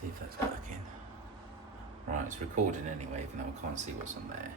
See if that's working. Right, it's recording anyway, even though I can't see what's on there.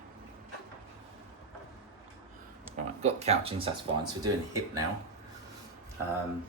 Right, got the couching, so that's fine. So we're doing hip now. Because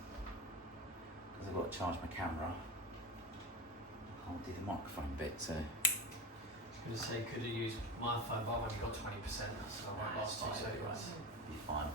I've got to charge my camera. I can't do the microphone bit, so. I was going to say, could have used my phone, but I've only got 20%, so I won't last 2 seconds. Be fine.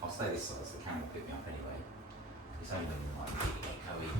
I'll stay this side so the camera will pick me up anyway. It's only when you might be echoey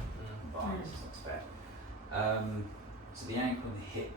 environments, it's not too bad. So the ankle and the hip,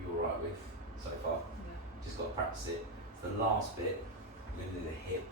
you're all right with so far. Yeah. Just got to practice it. So the last bit, we're going to do the hip.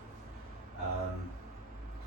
Can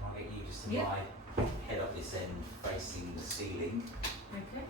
I get you just to lie head up this end, facing the ceiling? Okay.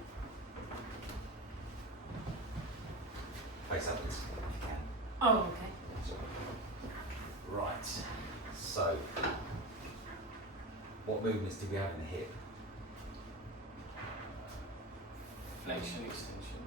Face upwards if you can. Oh, okay. Right. So, what movements do we have in the hip? Flexion extension.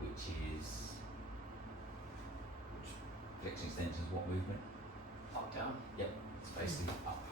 Which is flexion extension is what movement? Up, down. Yep. It's basically up,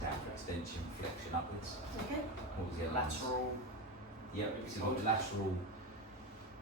down for extension, flexion upwards. Okay. What was the other one? Lateral. Yep. So you've got lateral.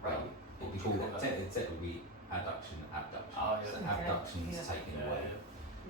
Right. It'd be called technically be adduction, abduction. Oh, yeah. So Okay. abduction is taking away.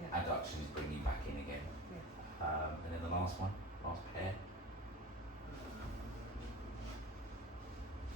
Yeah. Adduction is bringing back in again. And then the last one, last pair.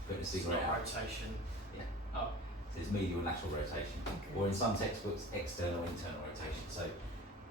Put the It's cigarette not out. rotation. Yeah. Oh. So it's medial and lateral rotation. Okay. Or in some textbooks, external, internal rotation. So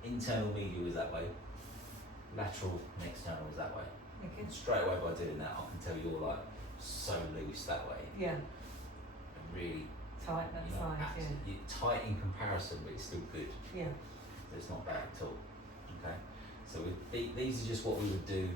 internal medial is that way, lateral and external is that way. Okay. And straight away by doing that, I can tell you're like so loose that way. Yeah. And really, Tight that you're not side. you're tight in comparison, but it's still good. Yeah. So it's not bad at all. Okay. So these are just what we would do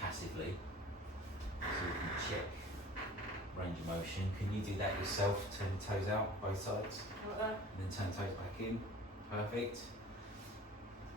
passively. So we can check range of motion. Can you do that yourself? Turn your toes out, both sides, Like that. and then turn toes back in. Perfect.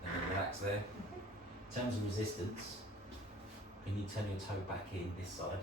And then relax there. Okay. In terms of resistance, can you turn your toe back in this side?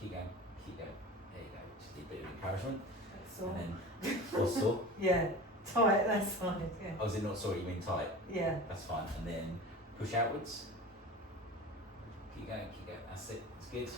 Keep going, keep going. There you go. Just need a bit of encouragement. That's all. And then, what's sore? Yeah. Tight that side. Yeah. Oh, is it not sore? You mean tight? Yeah. That's fine. And then push outwards. Keep going, keep going. That's it. It's good.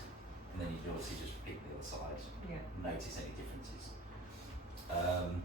And then you can obviously just repeat the other side. Yeah. Notice any differences. And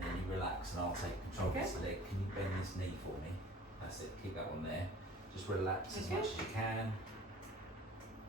then you relax, and I'll take control of this leg. Can you bend this knee for me? That's it. Keep that one there. Just relax as much as you can.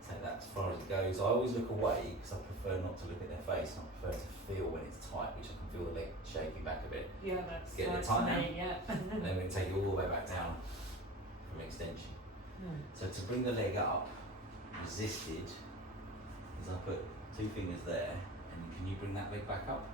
Take that as far as it goes. I always look away because I prefer not to look at their face. And I prefer to feel when it's tight, which I can feel the leg shaking back a bit. Yeah, that's Get it right tight to now. me, yeah. And then we can take it all the way back down from extension. So to bring the leg up, resisted, is I put 2 fingers there, and can you bring that leg back up?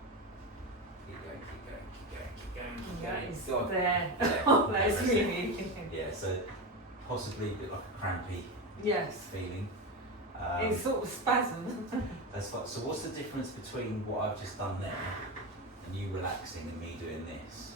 Keep going, keep going, keep going, keep going, keep That going. is Go on. there. Yeah, Oh, that's that's it. really. Yeah, so possibly a bit like a crampy Yes. feeling. It's sort of spasm. That's fine. So what's the difference between what I've just done there and you relaxing and me doing this?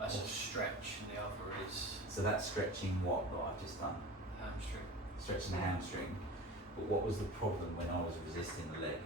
That's a stretch, and the other is So that's stretching what I've just done? hamstring. Stretching the hamstring. But what was the problem when I was resisting the leg?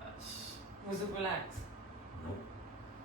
That's Was it relaxed? Nope.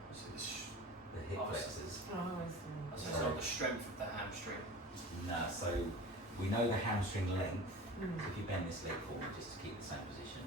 what's it, The hip Oh, flexors. Oh, I see. that's not the strength of the hamstring. No, so we know the hamstring length. Mm. So if you bend this leg forward just to keep the same position.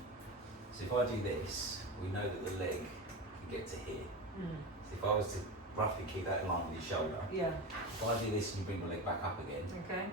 So if I do this, we know that the leg can get to here. Mm. So if I was to roughly keep that in line with your shoulder, Yeah. if I do this and you bring my leg back up again, Okay.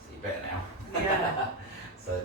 so you're better now. Yeah. So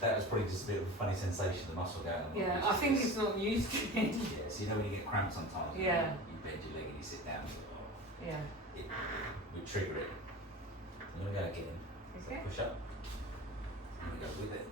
that was probably just a bit of a funny sensation, the muscle going on. Yeah. I think it's not used to it. Yeah, so you know when you get cramps sometimes, Yeah. you bend your leg and you sit down, Yeah. it would trigger it. And then we go again. So Okay. push up. And we go with it.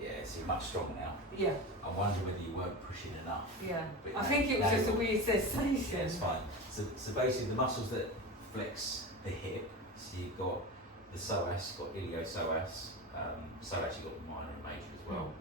Yeah, so you're much stronger now. Yeah. I wonder whether you weren't pushing enough. Yeah. But I now- think it was now just a you're- weird sensation. Yeah, it's fine. So basically the muscles that flex the hip, so you've got the psoas, got iliopsoas, psoas you've got minor and major as well.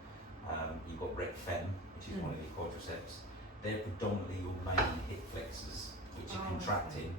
You've got rec fem, which is one of your quadriceps. They're predominantly your main hip flexors, which are Oh, contracting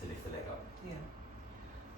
to lift the leg up. Yeah.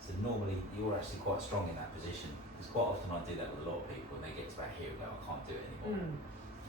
So normally you're actually quite strong in that position. Because quite often I do that with a lot of people and they get to about here and go, I can't do it anymore. Mm.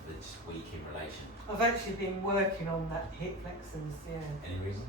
They're just weak in relation. I've actually been working on that hip flexors. Yeah. Any reason?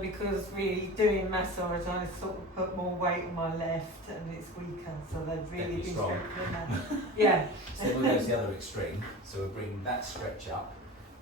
because we're doing massage, I sort of put more weight on my left and it's weaker, so they've really Definitely been strong. strengthening that. Yeah. So then we'll go to the other extreme. So we're bringing that stretch up.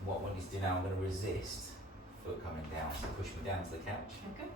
What I want you to do now, I'm going to resist foot coming down. So push me down to the couch. Okay.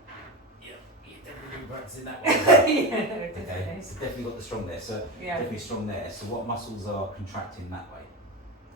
Yeah, you're definitely practicing that one. Yeah, Okay, definitely. so definitely got the strong there. So Yeah. definitely strong there. So what muscles are contracting that way?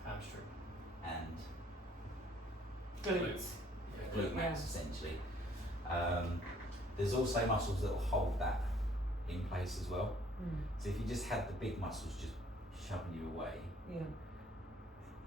Hamstring. And Glutes. glute max Yeah. essentially. There's also muscles that will hold that in place as well. Mm. So if you just had the big muscles just shoving you away, Yeah.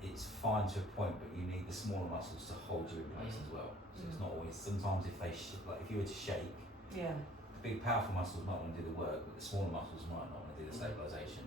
it's fine to a point, but you need the smaller muscles to hold you in place as well. So it's not always. Sometimes if they like if you were to shake, Yeah. the big powerful muscles might want to do the work, but the smaller muscles might not want to do the stabilisation.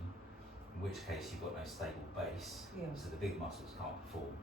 In which case you've got no stable base, Yeah. so the big muscles can't perform.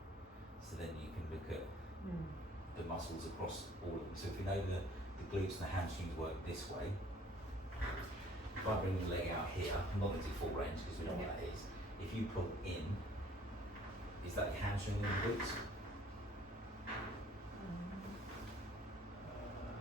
So then you can look at Mm. the muscles across all of them. So if you know the glutes and the hamstrings work this way, if I bring the leg out here, not into full range because we know what that is. If you pull in, is that your hamstring and the glutes?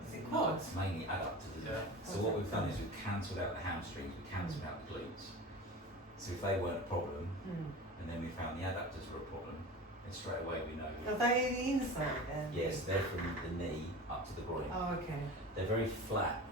Is it quads? It's mainly adductors, isn't Yeah. it? So what we've done is we've cancelled out the hamstrings, we've cancelled out the glutes. So if they weren't a problem, Mm. and then we found the adductors were a problem, then straight away we know. Are they the inside then? Yes, they're from the knee up to the groin. Oh, okay. They're very flat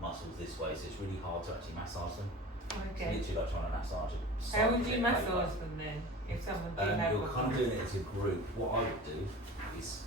muscles this way, so it's really hard to actually massage them. It's Okay. literally like trying to massage a How side would of you their paper. massage them then? If someone did have You're one? kind of doing it as a group. What I would do is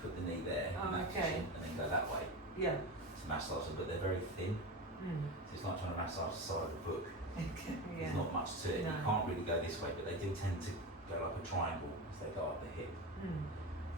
put the knee there Oh, in that okay. position and then go that way Yeah. to massage them, but they're very thin. Mm. So it's like trying to massage the side of a book. Okay. Yeah. There's not much to it. You No. can't really go this way, but they do tend to go like a triangle as they go up the hip Mm.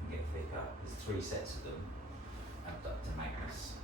and get thicker. There's 3 sets of them. Abductor, magnus,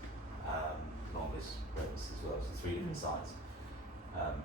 longus, brevis as well. So 3 different sides.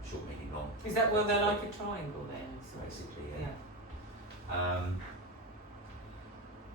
Short, medium, long. Is that where they're like a triangle then? So Basically, yeah. yeah.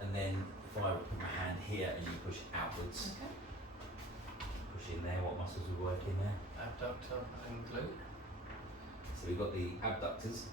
And then if I put my hand here and you push outwards, Okay. push in there, what muscles we work in there? Abductor and glute. So we've got the abductors,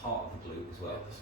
part of the glute as well. Yeah, this-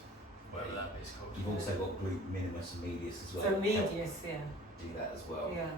whatever that is called. You've also got glute minimus and medius as well. So that help medius, yeah. do that as well. Yeah.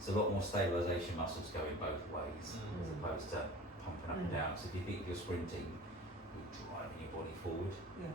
So a lot more stabilisation muscles going both ways Mm. as opposed to pumping up and Mm. down. So if you think you're sprinting, you're driving your body forward, Yeah.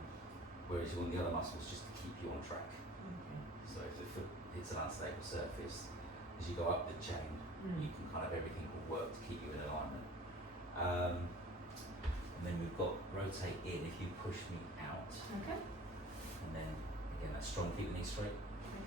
whereas you want the other muscles just to keep you on track. Okay. So if the foot hits an unstable surface, as you go up the chain, you Mm. can kind of everything will work to keep you in alignment. And then we've got rotate in if you push me out, Okay. and then again that's strong, keep the knee straight.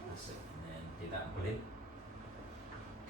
That's it. And then do that and pull in.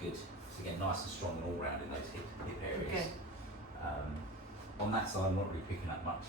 Good. So again, nice and strong and all round in those hip areas. Okay. On that side, I'm not really picking up much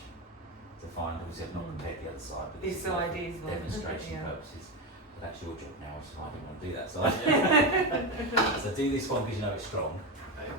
to find. Obviously, I've not Mm. compared the other side, but This is more side for is one. demonstration Yeah. purposes. But that's your job now, so I didn't want to do that side. So do this one because you know it's strong. Okay.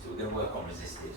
So we're going to work on resisted.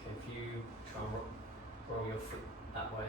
Okay, if you try and roll your foot that way.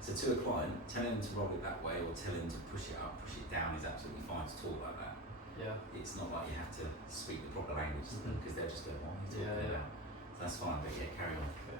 So to a client, telling them to roll it that way or telling them to push it up, push it down is absolutely fine to talk like that. Yeah. It's not like you have to speak the proper language to them because they'll just go, what are you talking Yeah, yeah. about? So that's fine, but yeah, carry on. Okay.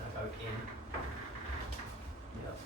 Now go in. Yeah.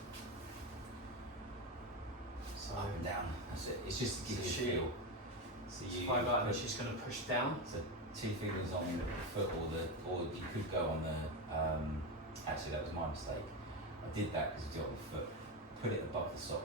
So Up and down, that's it. It's just to give So you a she- feel. So if I go like this, she's going to push down. So 2 fingers on the foot or you could go on the, actually that was my mistake. I did that because you got the foot, put it above the sock,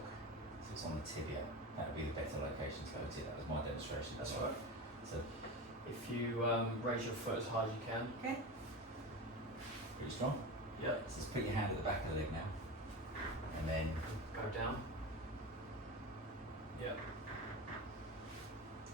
so it's on the tibia. That would be the better location to go to. That was my demonstration. That's as well. right. So If you raise your foot as high as you can. Okay. pretty strong. Yep. So just put your hand at the back of the leg now. And then Go down. Yep.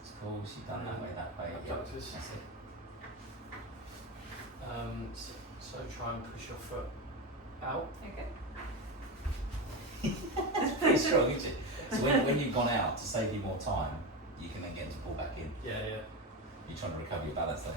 it's cool, so you've done that way, Yep, Abductors. that's it. So try and push your foot out. Okay. It's pretty strong, isn't it? So when you've gone out, to save you more time, you can then get them to pull back in. Yeah, yeah. You're trying to recover your balance then.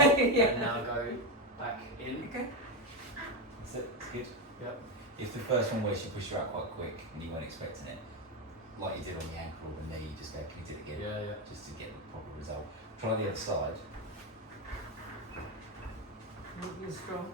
And now go back in. Okay. That's it, it's good. Yep. If the first one where she pushed you out quite quick and you weren't expecting it, like you did on the ankle or the knee, you just go, can you do it again? Yeah, yeah. Just to get the proper result. Try the other side. You're strong.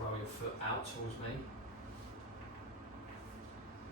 roll your foot out towards me.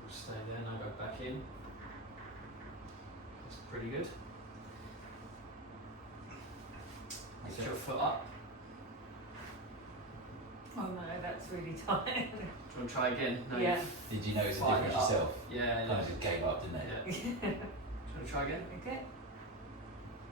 We'll stay there, now go back in. That's pretty good. Lift your foot up. Oh no, that's really tight. Do you want to try again? No, Yeah. Did you notice the Find difference it up. yourself? Yeah, Kind of just gave up, didn't it? Yeah. Do you want to try again? Okay.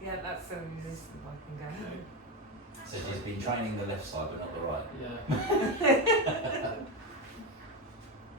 Yeah, that's so resistant I can go. So she's been training the left side but not the right. Yeah.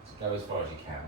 So go as far as you can.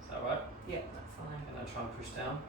Is that right? Yeah, that's fine. And then try and push down.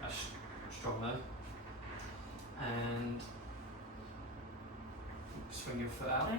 That's strong though. And swing your foot out. Okay.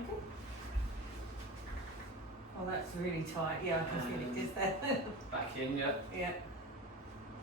Oh, that's really tight. Yeah, I can feel it just there. Back in, yeah. Yeah.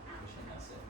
Pushing, that's it.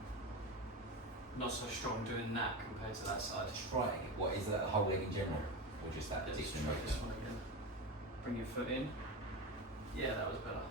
Not so strong doing that compared to that side. Trying it. What is that whole leg in general? Or just that Let's particular try this movement? one again. Bring your foot in. Yeah, that was better.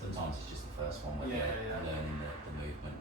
Sometimes it's just the first one when Yeah, you're yeah. learning the movement.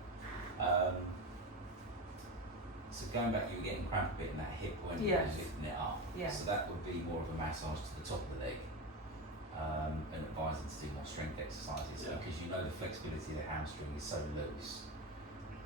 So going back, you were getting cramp a bit in that hip when you Yes. were lifting it up. Yeah. So that would be more of a massage to the top of the leg, and advising to do more strength exercises Yeah. because you know the flexibility of the hamstring is so loose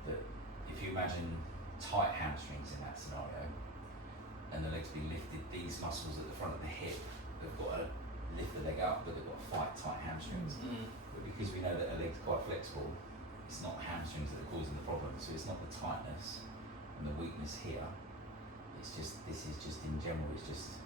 that if you imagine tight hamstrings in that scenario and the legs being lifted, these muscles at the front of the hip have got to lift the leg up, but they've got to fight tight hamstrings. But because we know that a leg's quite flexible, it's not hamstrings that are causing the problem. So it's not the tightness and the weakness here. It's just, this is just in general, it's just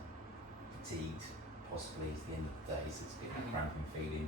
fatigued, possibly at the end of the day, so it's getting a cramping feeling.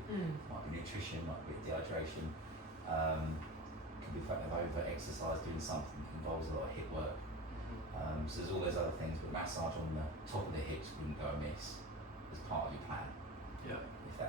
Might be nutrition, might be dehydration. Could be the fact of over exercise, doing something that involves a lot of hip work. So there's all those other things, but massage on the top of the hips wouldn't go amiss as part of your plan. Yeah.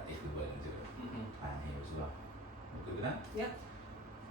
If we were going to do a plan here as well. All good with that? Yep.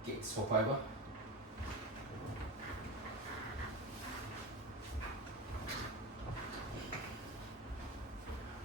Get it to swap over.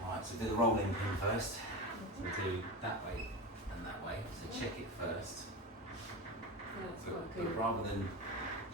Right, so do the rolling pin first. So do that way and that way. So check it first. That's But quite good. rather than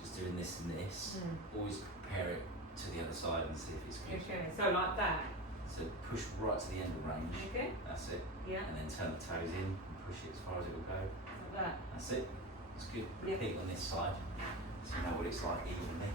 just doing this and this, always compare it to the other side and see if it's good. Okay, so like that. So push right to the end of range. Okay. That's it. Yeah. And then turn the toes in and push it as far as it will go. Like that. That's it. It's good. Yeah. Repeat on this side so you know what it's like evenly.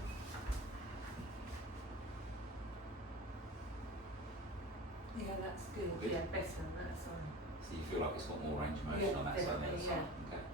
Yeah, that's good. Good. Yeah, better than that side. So you feel like it's got more range of motion Yeah, on that side than the other definitely, side. Okay.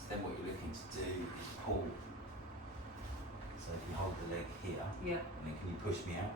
So then what you're looking to do is pull. So if you hold the leg here, Yeah. and then can you push me out?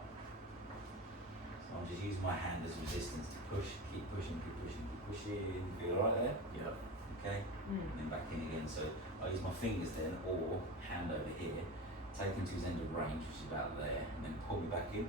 So I'm just using my hand as resistance to push, keep pushing, keep pushing, keep pushing. Feel alright there? Yeah. Okay. And then back in again. So I use my fingers then, or hand over here, take him to his end of range, which is about there, and then pull me back in.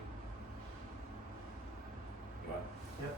You right? Yep.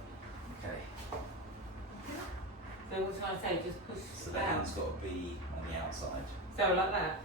Okay. So what should I say? Just push So the down. hand's got to be on the outside, So like that.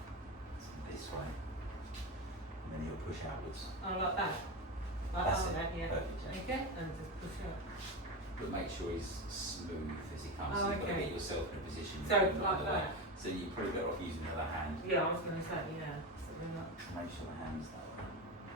so this way, and then you'll push outwards. Oh, like that. Like That's that. it. Yeah. Perfect. Yeah. Okay. And just push up. But make sure he's smooth as he comes. Oh, So you've got to okay. get yourself in a position. So where you're like not that. So you're probably better off using the other hand. Yeah, I was going to say yeah. Something like. Make sure the hand's that way.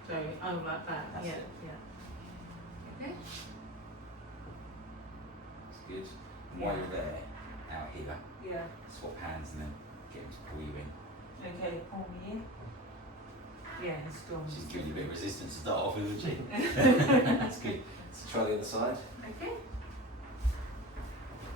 So like that. That's yeah. it. Yeah. Okay. It's good. And while you're there, out here, Yeah. swap hands and then get him to pull you in. Okay. Pull me in. Yeah, he's strong. She's giving you a bit of resistance to start off with, isn't she? That's good. So try the other side. Okay.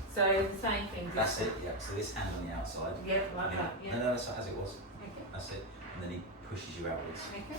So the same thing. That's it, yeah. So this hand on the outside. Yeah, like And then- that. Yeah. No, that's as it was. Okay. That's it. And then he pushes you outwards. Okay.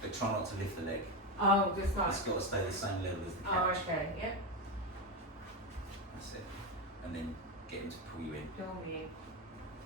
But try not to lift the leg. Oh, just like. It's got to stay the same level as the Oh, couch. okay. Yeah. That's it. And then get him to pull you in. Pull me in.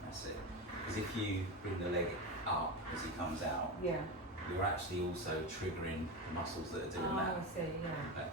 That's it. Because if you bring the leg up as he comes out, Yeah. you're actually also triggering the muscles that are doing Oh, that. I see. Yeah. Okay.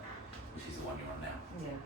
Which is the one you're on now. Yeah.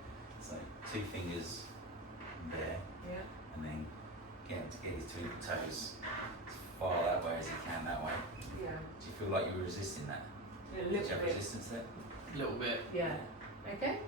So 2 fingers there, Yeah. and then get him to get his 2 toes as far that way as he can that way. Yeah. Do you feel like you were resisting that? A Did you little have bit. resistance there? A little bit. Yeah. Okay.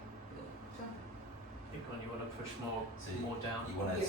I think when you want to push more So down. You want to Yeah.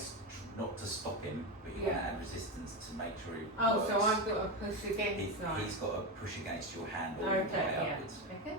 not to stop him, but you Yeah. want to add resistance to make sure he Oh, works. so I've got to push against He's got to push against your hand all the Okay, way yeah. upwards. Okay.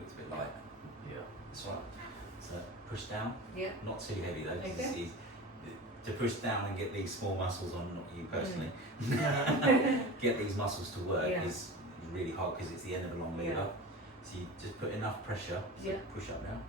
Looks a bit light. Yeah. That's right. So push down, Yeah. not too heavy though. 'Cause Okay. it's to push down and get these small muscles on, not you personally, get these muscles to work Yeah. is really hard because it's the end of a long lever. Yeah. So you just put enough pressure. So Yeah. push up now.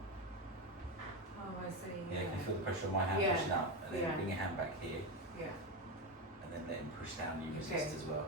Oh, I see. Yeah, you can feel the pressure on my hand Yeah. pushing up, and then Yeah. bring your hand back here, Yeah. and then let him push down. You resist Okay. as well.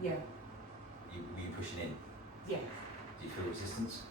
Yeah. Were you pushing in? Yeah. Do you feel resistance?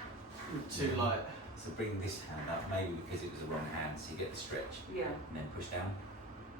Too light. So bring this hand up, maybe because it was the wrong hand, so you get the stretch, Yeah. and then push down.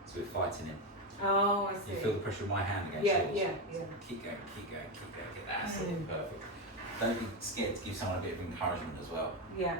So we're fighting him. Oh, I see. You feel the pressure of my hand against Yeah, yours. yeah, yeah. Keep going, keep going, keep going. That's it, Mm. perfect. Don't be scared to give someone a bit of encouragement as well. Yeah.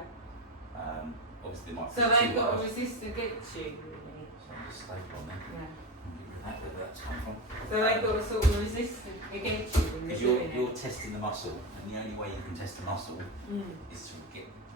Obviously, they might So feel they've too got to hard. resist against you, really. So I'm just stable on there. Yeah. Where that's come from. So they've got to sort of resist against you when Because you're you're doing it. testing the muscle, and the only way you can test the muscle Mm. is to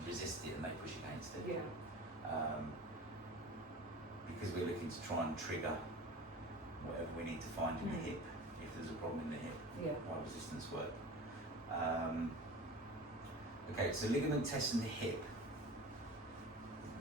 resist it and they push against it. Yeah. Because we're looking to try and trigger whatever we need to find in the Mm. hip, if there's a problem in the hip, Yeah. by resistance work. Okay, so ligament tests in the hip.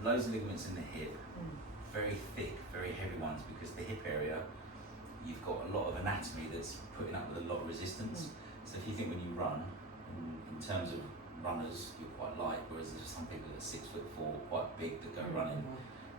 Loads of ligaments in the hip, Mm. very thick, very heavy ones, because the hip area, you've got a lot of anatomy that's putting up with a lot of resistance. So if you think when you run, in terms of runners, you're quite light, whereas there's some people that are 6'4", quite big, that go running.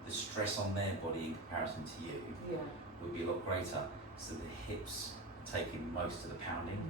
The stress on their body in comparison to you Yeah. would be a lot greater. So the hips are taking most of the pounding.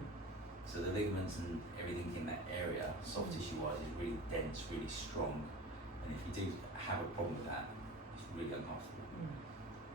So the ligaments and everything in that area, soft tissue wise, is really dense, really strong. And if you do have a problem with that, it's really uncomfortable.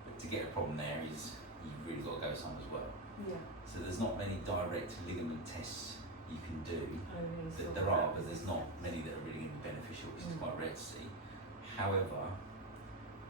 But to get a problem there is, you've really got to go some as well. Yeah. So there's not many direct ligament tests you can do. Only sort of There are, but that there's not many that are really beneficial, which is Mm. quite rare to see. However,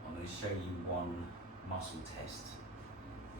I'm going to show you one muscle test,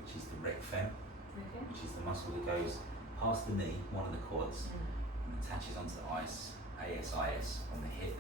which is the rec fem, Okay. which is the muscle that goes past the knee, one of the quads, Mm. and attaches onto the ASIS on the hip.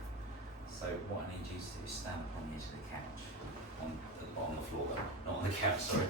So what I need you to do is stand up on the edge of the couch, on the floor though, not on the couch, sorry.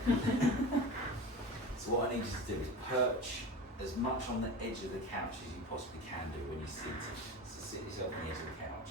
So what I need you to do is perch as much on the edge of the couch as you possibly can do when you're seated. So sit yourself on the edge of the couch,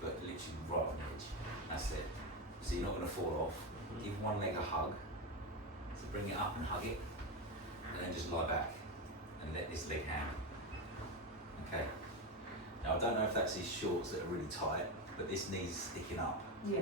but literally right on the edge. That's it. So you're not going to fall off. Give one leg a hug. So bring it up and hug it, and then just lie back and let this leg hang. Okay. Now I don't know if that's his shorts that are really tight, but this knee's sticking up. Yeah.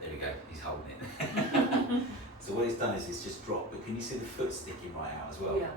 There we go, he's holding it. So what he's done is it's just dropped, but can you see the foot sticking right out as well? Yeah.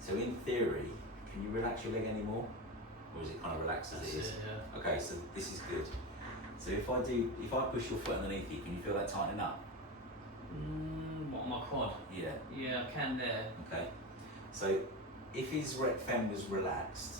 So in theory, can you relax your leg anymore? Or is it kind of relaxed as That's it is? it, yeah. Okay, so this is good. So if I push your foot underneath you, can you feel that tightening up? What, my quad? Yeah, Yeah, I can there. okay. So if his rec fem was relaxed,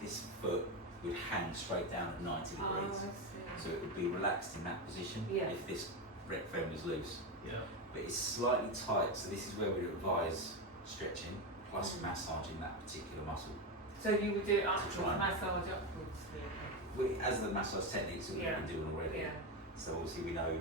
this foot would hang straight down at 90 Oh, I degrees. see. So it would be relaxed in that position Yeah. if this rec fem was loose. Yeah. But it's slightly tight, so this is where we advise stretching plus Mm. massaging that particular muscle. So you would do it upwards, try and- massage upwards. As the massage techniques that we've Yeah. been doing already. Yeah. So obviously we know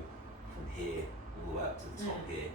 from here all the way up to the top Mm. here.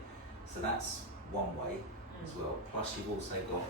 So that's one way as Mm. well. Plus you've also got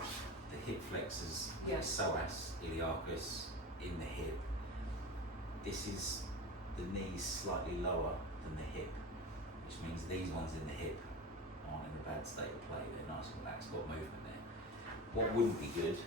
the hip flexors, Yeah. psoas, iliacus in the hip. This is the knees slightly lower than the hip, which means these ones in the hip aren't in a bad state of play. They're nice and relaxed, got movement there. What wouldn't be good is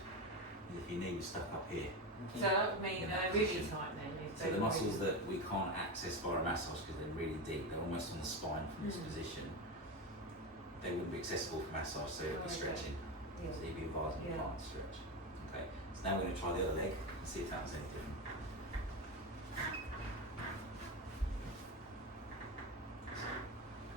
if your knee was stuck up here. So that would mean In that they're really position. tight then. If So they the were muscles really- that we can't access via a massage because they're really deep, they're almost on the spine from this Mm. position, they wouldn't be accessible for massage, so it'd be Okay. stretching. Yeah. So you'd be advising your Yeah. client to stretch. Okay, so now we're going to try the other leg and see if that was any different.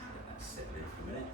Let that settle in for a minute.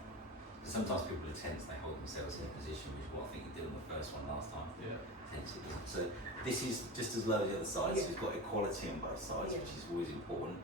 Sometimes people are tense, they hold themselves in a position, which is what I think you did on the first one last time. Yeah. Tense it doesn't. So this is just as low as the other side, so Yeah. we've got equality on both sides, Yeah. which is always important.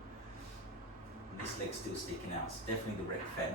And this leg's still sticking out, so definitely the rec fem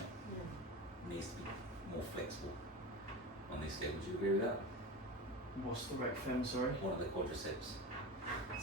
needs to be more flexible on this leg. Would you agree with that? What's the rec fem, sorry? One of the quadriceps.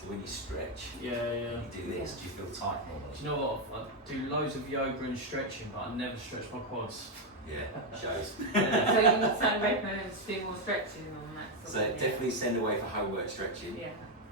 So when you stretch, Yeah, yeah. you do this, do you feel tight normally? Do you know what? I do loads of yoga and stretching, but I never stretch my quads. Yeah, shows. So you would say recommend to do more stretching on that So sort of definitely send away for homework stretching. Yeah.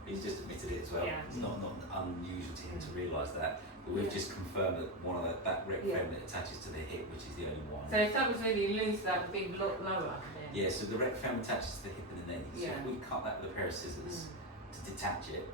He's just admitted it as well. Yeah. It's not unusual to him to realise that. But we've just confirmed that one of that rec fem that attaches to the hip, which is the only one. So if that was really loose, that would be a lot lower. Then. Yeah, so the rec fem attaches to the hip and the knee. So Yeah. if we cut that with a pair of scissors to detach it,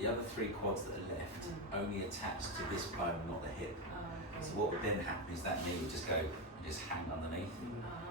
the other 3 quads that are left only attach to this bone, not the hip. Oh, okay. So what would then happen is that knee would just go and just hang underneath.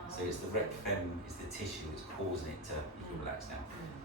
So it's the rec fem is the tissue that's causing it to, you can relax now,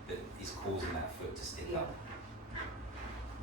that is causing that foot to stick up.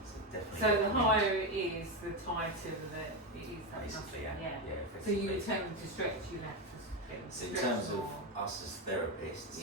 So definitely. So the higher it is, the tighter it is. That Basically, muscle. yeah. So you effectively. would tell them to stretch, you have to get So in stretch terms of more. us as therapists,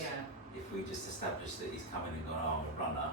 if we just establish that he's coming and gone, oh, I'm a runner,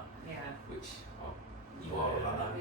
which you are a runner,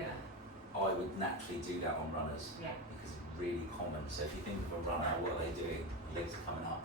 I would naturally do that on runners because it's really common. So if you think of a runner, what are they doing? Legs are coming up,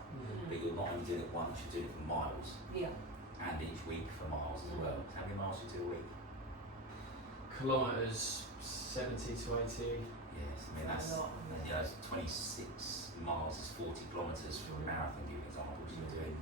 but you're not only doing it once, you're doing it for miles, and each week for miles as well. How many miles do you do a week? Kilometres, 70 to 80. Yes, I mean that's a lot. 26 miles is 40 kilometres for a marathon, give example. So you're doing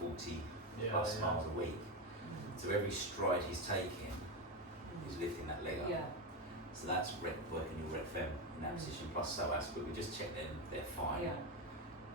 40 plus miles a week. So every stride he's taking is lifting that leg up. So that's working your rec fem in that position plus psoas, but we just check them, they're fine.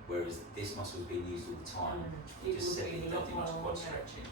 Whereas this muscle is being used all the time. You just said that you don't do much quad stretching.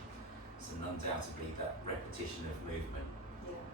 So undoubtedly that repetition of movement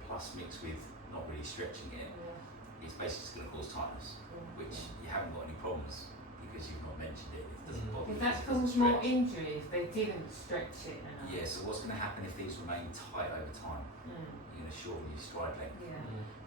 plus mixed with not really stretching it is basically going to cause tightness, which you haven't got any problems because you've not mentioned it. It doesn't bother you. If that because it caused doesn't more stretch. injury if they didn't stretch it enough. Yeah, so what's going to happen if these remain tight over time? You're going to shorten your stride length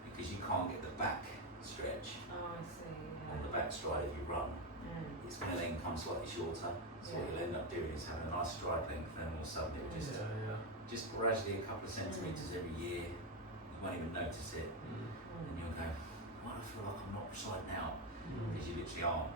because you can't get the back stretch Oh, I see. on the back stride if you run. It's going to then come slightly shorter. So what you'll end up doing is having a nice stride length, and then all of a sudden it will just gradually a couple of centimetres every year. You won't even notice it, and you'll go, "Why do I feel like I'm not sliding out?" Because you literally aren't.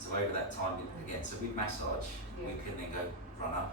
So over that time, again, so with massage, we can then go runner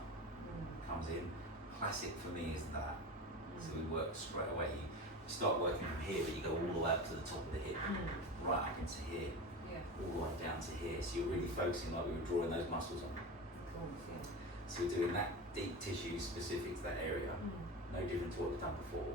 comes in. Classic for me is that. So we work straight away. You start working from here, but you go all the way up to the top of the hip, right up into here, all the way down to here. So you're really focusing like we were drawing those muscles on. So we're doing that deep tissue specific to that area, no different to what we've done before.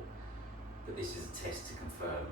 But this is a test to confirm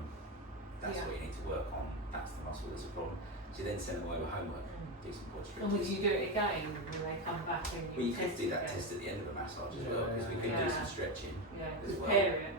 that's what you need to work on. That's the muscle that's a problem. So you then send them away with homework, do some quad And would stretches. you do it again when they come back and Well, you could test do it that again? test at the end of a massage as Yeah, well, because we could do yeah. some stretching. Yeah, as well. compare it.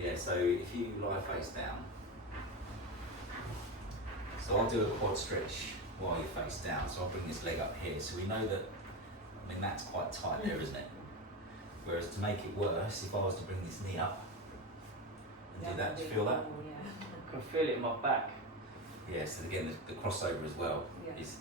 Yeah, so if you lie face down, so I'll do a quad stretch while you're face down. So I'll bring this leg up here. So we know that, I mean, that's quite tight there, isn't it? Whereas to make it worse, if I was to bring this knee up and do that, do you feel that? I can feel it in my back. Yes, and again, the crossover as well Yeah. is,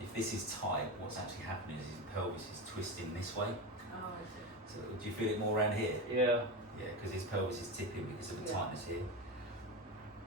if this is tight, what's actually happening is his pelvis is twisting this way. Oh, I see. So do you feel it more around here? Yeah. Yeah, because his pelvis is tipping because of the Yeah. tightness here.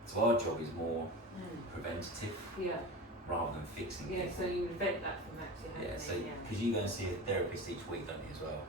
So our job is more preventative Yeah. rather than fixing Yeah, people. so you prevent that from actually happening. Yeah, so because you go and see a therapist each week, don't you, as well?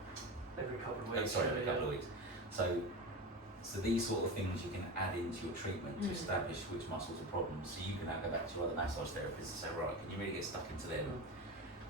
Every couple of Oh, weeks. sorry, every couple of weeks. So these sort of things you can add into your treatment to establish which muscles are problems. So you can now go back to your other massage therapists and say, right, can you really get stuck into them?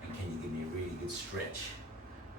And can you give me a really good stretch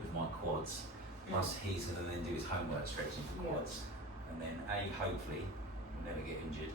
with my quads? Plus he's going to then do his homework stretching for quads. And then A, hopefully, will never get injured.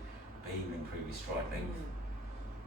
B, will improve his stride length,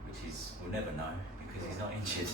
which is, we'll never know because he's not injured.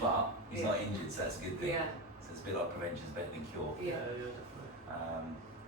But he's not injured, so that's a good thing. Yeah. So it's a bit like prevention is better than cure. Yeah. Definitely.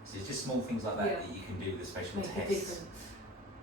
So it's just small things like that that you can do the special Make a tests, difference.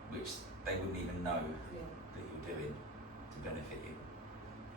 which they wouldn't even know Yeah. that you're doing to benefit you.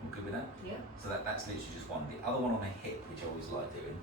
All good with that? Yeah. So that's literally just one. The other one on the hip, which I always like doing,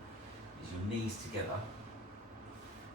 is your knees together.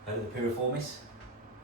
Heard of the piriformis?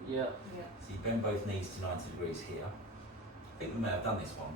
Yeah. Yeah. So you bend both knees to 90 degrees here. I think we may have done this one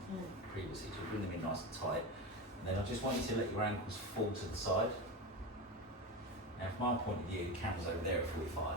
previously, so bring them in nice and tight. And then I just want you to let your ankles fall to the side. Now from my point of view, the camera's over there at 45.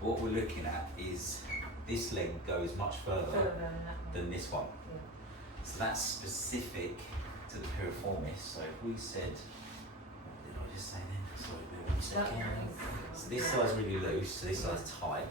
What we're looking at is this leg goes much further Further than that one. than this one. Yeah. So that's specific to the piriformis. So if we said, what did I just say then? Sorry, bear with me a second. So this side's really loose, so this side's tight.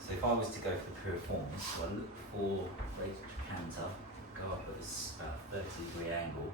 So if I was to go for the piriformis, so I look for raised trochanter, go up at about a 30-degree angle.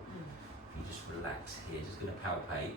You just relax here, just going to palpate.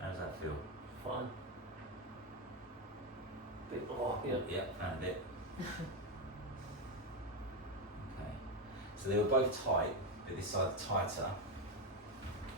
How does that feel? Fine. Bit yeah. Yep, found it. Okay. So they were both tight, but this side's tighter.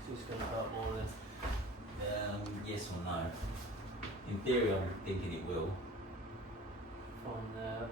It's just going to hurt more then. Yes or no? In theory, I'm thinking it will. Fine there.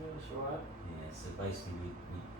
That's alright. Yeah, so basically we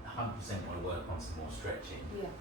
100% want to work on some more stretching. Yeah.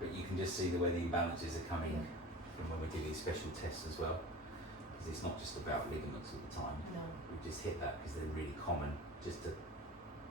But you can just see the way the imbalances are coming from when we do these special tests as well. Because it's not just about ligaments all the time. No. We just hit that because they're really common, just to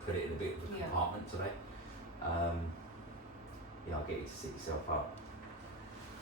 put it in a bit of a compartment today. Yeah, I'll get you to sit yourself up.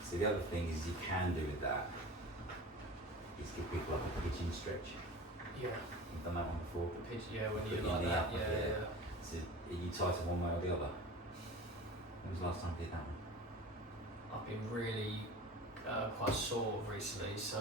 So the other thing is you can do with that is give people like a pigeon stretch. Yeah. You've done that one before? The pitch, yeah, when Put you your like knee that, up, yeah. So are you tighter one way or the other? When was the last time you did that one? I've been really quite sore recently, so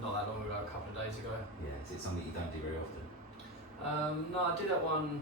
not that long ago, a couple of days ago. Yeah, is it something you don't do very often? No, I did that one.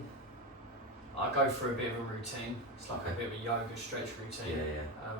I go through a bit of a routine. It's like a bit of a yoga stretch routine.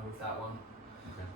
With that one. Okay.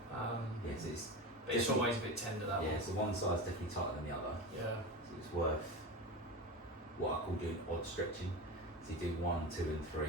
Yes, it's. But it's always a bit tender that one. Yeah, so one side's definitely tighter than the other. Yeah. So it's worth what I call doing odd stretching. So you do 1, 2, and 3.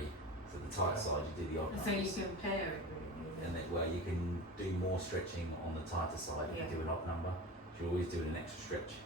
So the tight side, you do the odd So you numbers. can pair it really. And then, well, you can do more stretching on the tighter side if you do an odd number. You're always doing an extra stretch.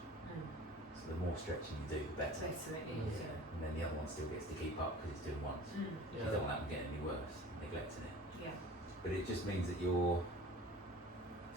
So the more stretching you do, the better. Better it is, yeah. And then the other one still gets to keep up because it's doing once. You don't want that one getting any worse, neglecting it. Yeah. But it just means that you're.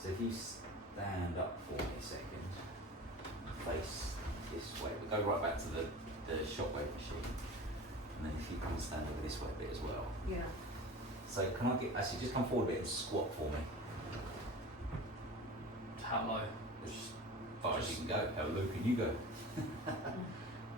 So if you stand up for me a second, face this way, but go right back to the shockwave machine, and then if you can stand over this way a bit as well. Yeah. So can I get actually just come forward a bit and squat for me? How low? As far as you can go. How low can you go?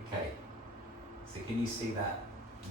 Okay. So can you see that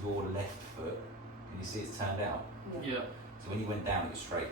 your left foot? Can you see it's turned out? Yeah. So when you went down, it was straight.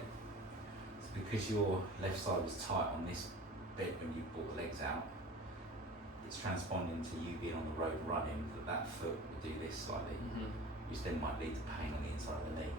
It's because your left side was tight on this bit when you brought the legs out. It's transponding to you being on the road running that foot would do this slightly, which then might lead to pain on the inside of the knee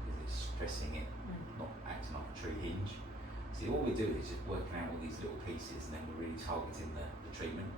because it's stressing it, not acting like a true hinge. See, all we're doing is just working out all these little pieces, and then we're really targeting the treatment.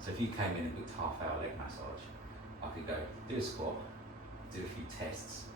So if you came in and booked a half-hour leg massage, I could go do a squat, do a few tests,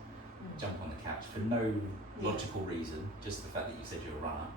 jump on the couch for no logical reason, just the fact that you said you're a runner,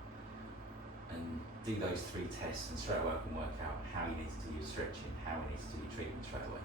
and do those 3 tests, and straight away I can work out how you need to do your stretching, how you need to do your treatment straight away,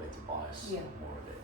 where to bias more of it.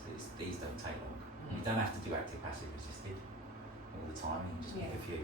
So these don't take long. You don't have to do active passive assisted all the time, you can just pick a few.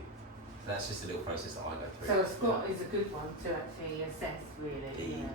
So that's just a little process that I go through. So a squat is a good one to actually assess, really.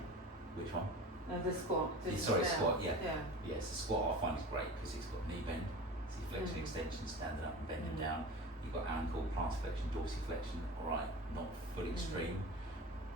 Which one? The squat. Squat, yeah. Yeah. Yes, the squat I find is great because it's got knee bend, see flexion extension, standing up and bending down. You've got ankle, plantar flexion, dorsiflexion, alright, not fully extreme.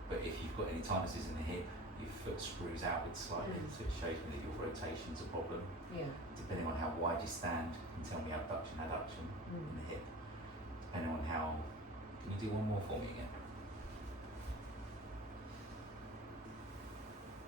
But if you've got any tightnesses in the hip, your foot screws outwards slightly, so it shows me that your rotation's a problem. Yeah. Depending on how wide you stand, can tell me abduction, adduction in the hip. Depending on how, can you do one more for me again?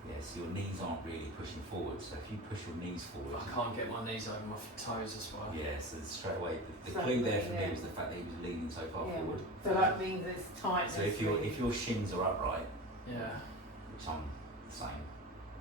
Yeah, so your knees aren't really pushing forward, so if you push your knees forward... I can't get my knees over my toes as well. Yeah, so straight away, the clue there for me was the fact that he was leaning so far forward. So that means it's tight. So if your shins are upright, which I'm the same,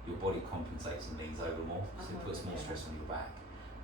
your body compensates and leans over more, so it puts more stress on your back.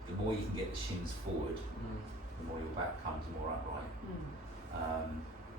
The more you can get the shins forward, the more your back comes more upright.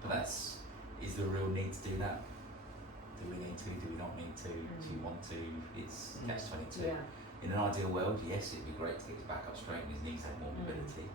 But is there a real need to do that? Do we need to? Do we not need to? Do you want to? It's catch-22. Yeah. In an ideal world, yes, it'd be great to get his back up straight and his knees have more mobility.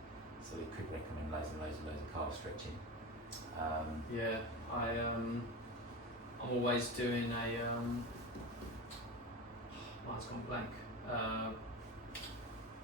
So we could recommend loads and loads and loads of calf stretching. I'm always doing a mine's gone blank.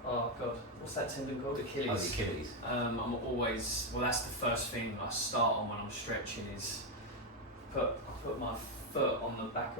Oh god, what's that tendon called? Achilles. Oh, the Achilles. I'm always, well, that's the first thing I start on when I'm stretching is I put my foot on the back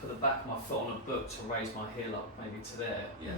put the back of my foot on a book to raise my heel up maybe to there. Yeah.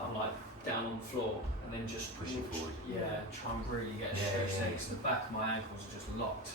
I'm like down on the floor and then just Push it forward. Yeah, try and really get a stretch there because the back of my ankles are just locked.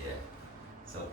Yeah. So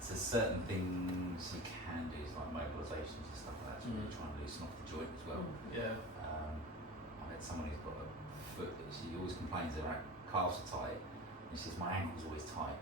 certain things you can do, is like mobilisations and stuff like that, to really try and loosen off the joint as well. Yeah. I've had someone who's got a foot that she always complains that her calves are tight, and she says my ankle's always tight.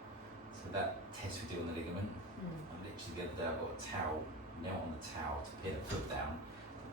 So that test we do on the ligament, I literally the other day I got a towel, knelt on the towel to pin the foot down,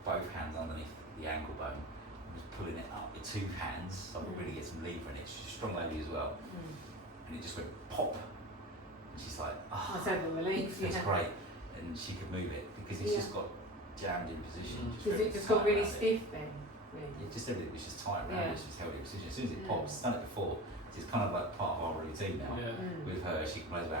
both hands underneath the ankle bone. I was pulling it up with two hands, so I could really get some lever in it. She's a strong lady as well, and it just went pop. And she's like, That's over relief. that's great, and she could move it because it's just got jammed in position. Because it just got really stiff then. Yeah, just everything was just tight around it, just held it in position. As soon as it pops, it's done it before. It's kind of like part of our routine now. Yeah. With her, she complains about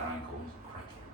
her ankle and crack it.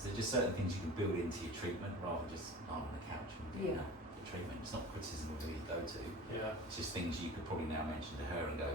So just certain things you can build into your treatment rather than just lying on the couch and doing the treatment. It's not criticism of who you go to. Yeah. It's just things you could probably now mention to her and go,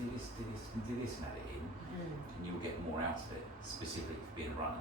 do this, and add it in, and you'll get more out of it, specifically for being a runner.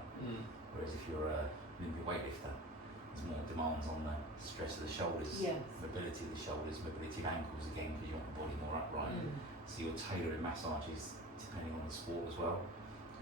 Whereas if you're a Olympic weightlifter, there's more demands on the stress of the shoulders, mobility of the shoulders, mobility of ankles again, because you want the body more upright. So you're tailoring massages depending on the sport as well.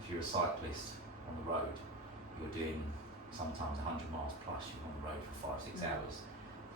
If you're a cyclist on the road, you're doing sometimes 100 miles plus, you're on the road for 5-6 hours.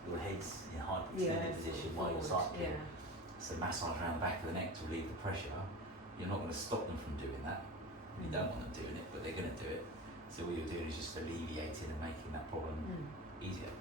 Your head's in hyperextended position while you're cycling. So massage around the back of the neck to relieve the pressure. You're not going to stop them from doing that. You don't want them doing it, but they're going to do it. So what you're doing is just alleviating and making that problem easier.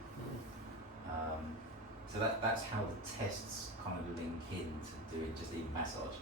So that's how the tests kind of link into doing just even massage.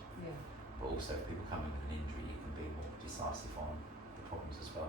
But also if people come in with an injury, you can be more decisive on the problems as well.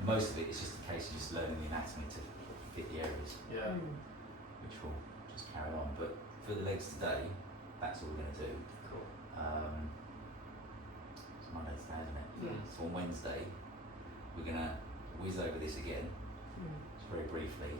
And most of it is just a case of just learning the anatomy to fit the areas, which will just carry on. But for the legs today, that's all we're going to do. Cool. It's Monday today, isn't it? So on Wednesday, we're going to whiz over this again, just very briefly.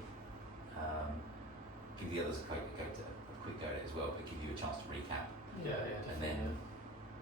Give the others a quick go at it as well, but give you a chance to recap. And then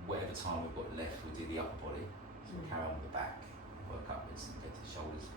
whatever time we've got left, we'll do the upper body. So we'll carry on with the back, work upwards and go to the shoulders.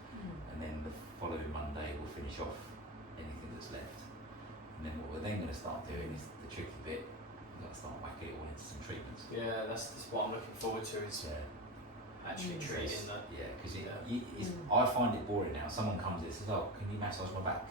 And then the following Monday, we'll finish off anything that's left. And then what we're then going to start doing is the tricky bit. We've got to start whacking it all into some treatments. Yeah, that's what I'm looking forward to. Is actually treating that. Yeah, because I find it boring now. Someone comes in and says, "Oh, can you massage my back?"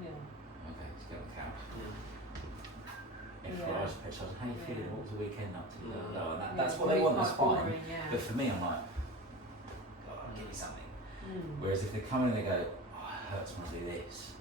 Okay, let's get on the couch. Exercise, exercise. How you feeling? What was the weekend up to? And that's what they want. That's fine. But for me, I'm like, give me something. Whereas if they come in and they go, "Oh, it hurts when I do this,"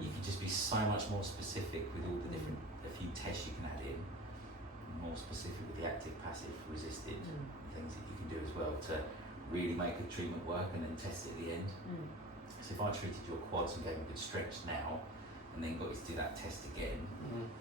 you can just be so much more specific with all the different, a few tests you can add in, more specific with the active, passive, resisted things that you can do as well to really make a treatment work and then test it at the end. So if I treated your quads and gave them a good stretch now, and then got you to do that test again,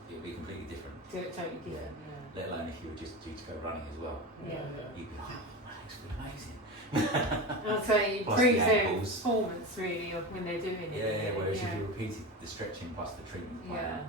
it would be completely different. Totally different, Let alone if you were just due to go running as well. You'd be like, "Oh, that looks really amazing." I'll say it improves their performance really when they're doing it. Whereas if you repeated the stretching plus the treatment plan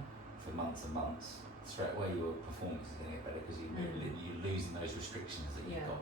for months and months, straight away your performance is going to get better because you're losing those restrictions that you've got.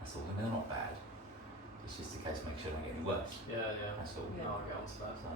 That's all. And they're not bad. It's just a case of making sure they don't get any worse. That's all. I'll get onto that. So,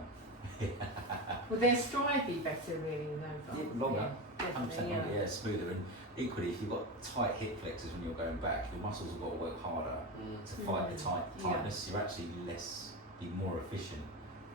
Will their stride be better really with those? Longer. 100% Definitely, longer, smoother. And equally, if you've got tight hip flexors when you're going back, your muscles have got to work harder to fight the tightness. You're actually be more efficient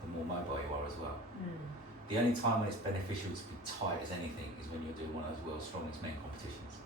the more mobile you are as well. The only time when it's beneficial to be tight as anything is when you're doing one of those world's strongest men competitions,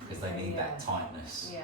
because they need that tightness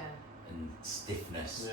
and stiffness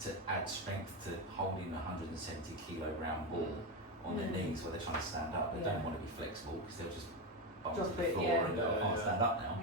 to add strength to holding a 170 kilogram ball on their knees where they're trying to stand up. They don't want to be flexible because they'll just bump to the floor and go, "I can't stand up now."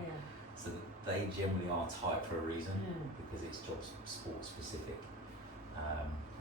So they generally are tight for a reason because it's job sport specific.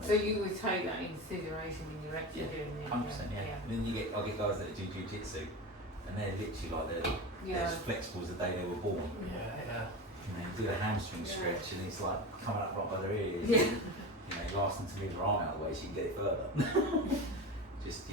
So you would take that into consideration when you're actually doing it? 100%, And then I'll get guys that do jiu-jitsu and they're literally like they're as flexible as the day they were born. You know, you do a hamstring stretch and it's like coming up right by their ears. You know, you ask them to move their arm out of the way so you can get it further. just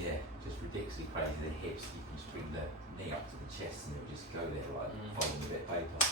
ridiculously crazy. The hips, you can just bring the knee up to the chest and it'll just go there like following a bit of paper.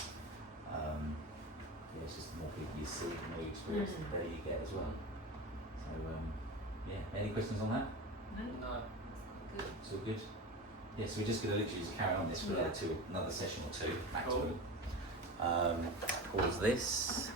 It's just the more people you see, the more you experience, the better you get as well. yeah. Any questions on that? No. Good. It's all good. Yeah, so we're just going to literally just carry on this for Yeah. another session or two, maximum. Cool. Pause this.